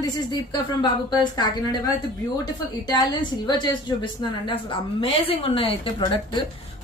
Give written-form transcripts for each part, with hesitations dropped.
This is Deepika from Babu pulse Kakinada. అయితే beautiful Italian silver చేసి చూపిస్తున్నానండి. అసలు అమేజింగ్ ఉన్నాయి అయితే ప్రొడక్ట్.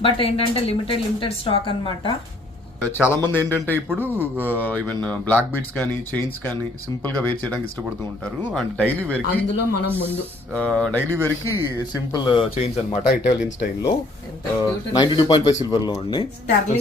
బట్ ఏంటంటే లిమిటెడ్ స్టాక్ అన్నమాట. చాలా మంది ఏంటంటే ఇప్పుడు ఈవెన్ బ్లాక్ బీడ్స్ కానీ చైన్స్ కానీ సింపుల్ గా వేర్ చేయడానికి ఇష్టపడుతూ ఉంటారు. అండ్ డైలీ వేర్ కి అందులో మనం ముందు డైలీ వేర్ కి సింపుల్ చైన్స్ అన్నమాట ఇటాలియన్ స్టైల్లో 92.5 సిల్వర్ లో ఉన్నాయి.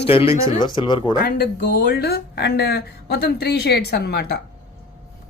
స్టెర్లింగ్ సిల్వర్ కూడా అండ్ గోల్డ్ అండ్ మొత్తం 3 షేడ్స్ అన్నమాట.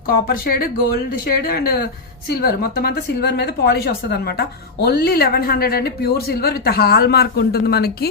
Copper shade, gold shade and silver. మొత్తం అంతా సిల్వర్ మీద పాలిష్ వస్తుంది అనమాట. ఓన్లీ 1100 అండి. Pure silver with hall mark ఉంటుంది మనకి.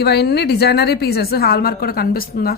ఇవన్నీ డిజైనరీ పీసెస్. హాల్ మార్క్ కూడా కనిపిస్తుందా?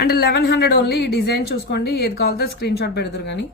And 1100 only. ఈ డిజైన్ చూసుకోండి, ఏది కావాలో స్క్రీన్ షాట్ పెడతారు కానీ.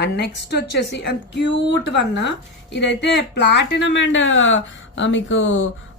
అండ్ నెక్స్ట్ వచ్చేసి అండ్ క్యూట్ వన్. ఇదైతే ప్లాటినం అండ్ మీకు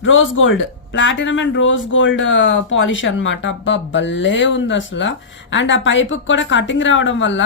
rose gold, platinum and rose gold polish అనమాట. అబ్బా భలే ఉంది అసలు. అండ్ ఆ పైప్ కూడా కటింగ్ రావడం వల్ల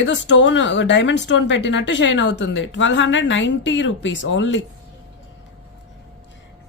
ఏదో స్టోన్, డైమండ్ స్టోన్ పెట్టినట్టు షైన్ అవుతుంది. 1290 రూపీస్ ఓన్లీ.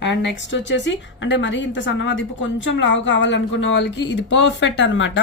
అండ్ నెక్స్ట్ వచ్చేసి అంటే మరి ఇంత సన్నవాదిపు కొంచెం లావు కావాలనుకున్న వాళ్ళకి ఇది పర్ఫెక్ట్ అనమాట.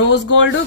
Rose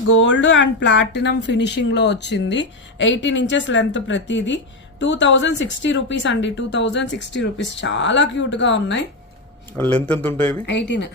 gold and platinum finishing లో వచ్చింది. 18 ఇంచెస్ లెంత్ ప్రతిది. 2060 రూపీస్ అండి. 2060 రూపీస్. చాలా క్యూట్ గా ఉన్నాయి. లెంత్ ఎంత ఉంటాయి? 18.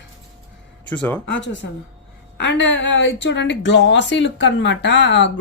చూసావా? చూసాను. అండ్ ఇది చూడండి, గ్లాసీ లుక్ అనమాట.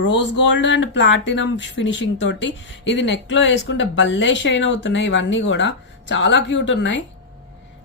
Rose gold and platinum finishing తోటి ఇది నెక్ లో వేసుకుంటే భలే షైన్ అవుతున్నాయి. ఇవన్నీ కూడా చాలా క్యూట్ ఉన్నాయి.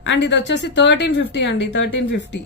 అండ్ ఇది వచ్చేసి 1350 అండి. 1350.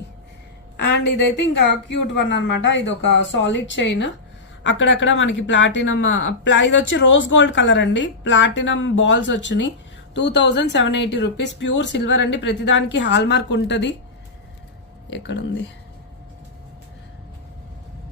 అండ్ ఇదైతే ఇంకా క్యూట్ వన్ అనమాట. ఇది ఒక సాలిడ్ చైన్. అక్కడక్కడ మనకి ప్లాటినం, ఇది వచ్చి రోజ్ గోల్డ్ కలర్ అండి. ప్లాటినం బాల్స్ వచ్చినాయి. 2780 రూపీస్. ప్యూర్ సిల్వర్ అండి. ప్రతిదానికి హాల్ మార్క్ ఉంటుంది. ఎక్కడుంది?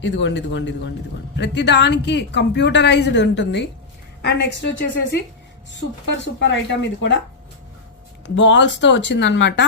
ఇదిగోండి. ప్రతిదానికి కంప్యూటరైజ్డ్ ఉంటుంది. అండ్ నెక్స్ట్ వచ్చేసేసి సూపర్ ఐటమ్. ఇది కూడా బాల్స్ తో వచ్చిందనమాట.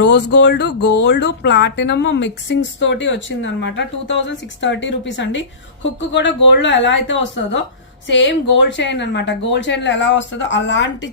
రోజ్ గోల్డ్ ప్లాటినమ్ మిక్సింగ్స్ తోటి వచ్చిందనమాట. 2630 రూపీస్ అండి. హుక్ కూడా గోల్డ్ లో ఎలా అయితే వస్తుందో సేమ్ గోల్డ్ చైన్ అనమాట. గోల్డ్ చైన్ లో ఎలా వస్తుందో అలాంటి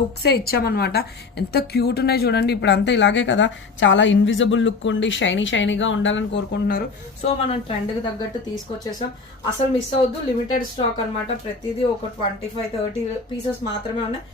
హుక్సే ఇచ్చామన్నమాట. ఎంత క్యూట్ ఉన్నాయి చూడండి. ఇప్పుడు అంతా ఇలాగే కదా, చాలా ఇన్విజిబుల్ లుక్ ఉండి షైనీగా ఉండాలని కోరుకుంటున్నారు. సో మనం ట్రెండ్ కి తగ్గట్టు తీసుకొచ్చేసాం. అసలు మిస్ అవద్దు. లిమిటెడ్ స్టాక్ అనమాట. ప్రతిదీ ఒక 25-30 పీసెస్ మాత్రమే ఉన్నాయి.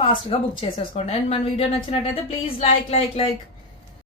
ఫాస్ట్ గా బుక్ చేసేసుకోండి. అండ్ మన వీడియో నచ్చినట్టయితే ప్లీజ్ లైక్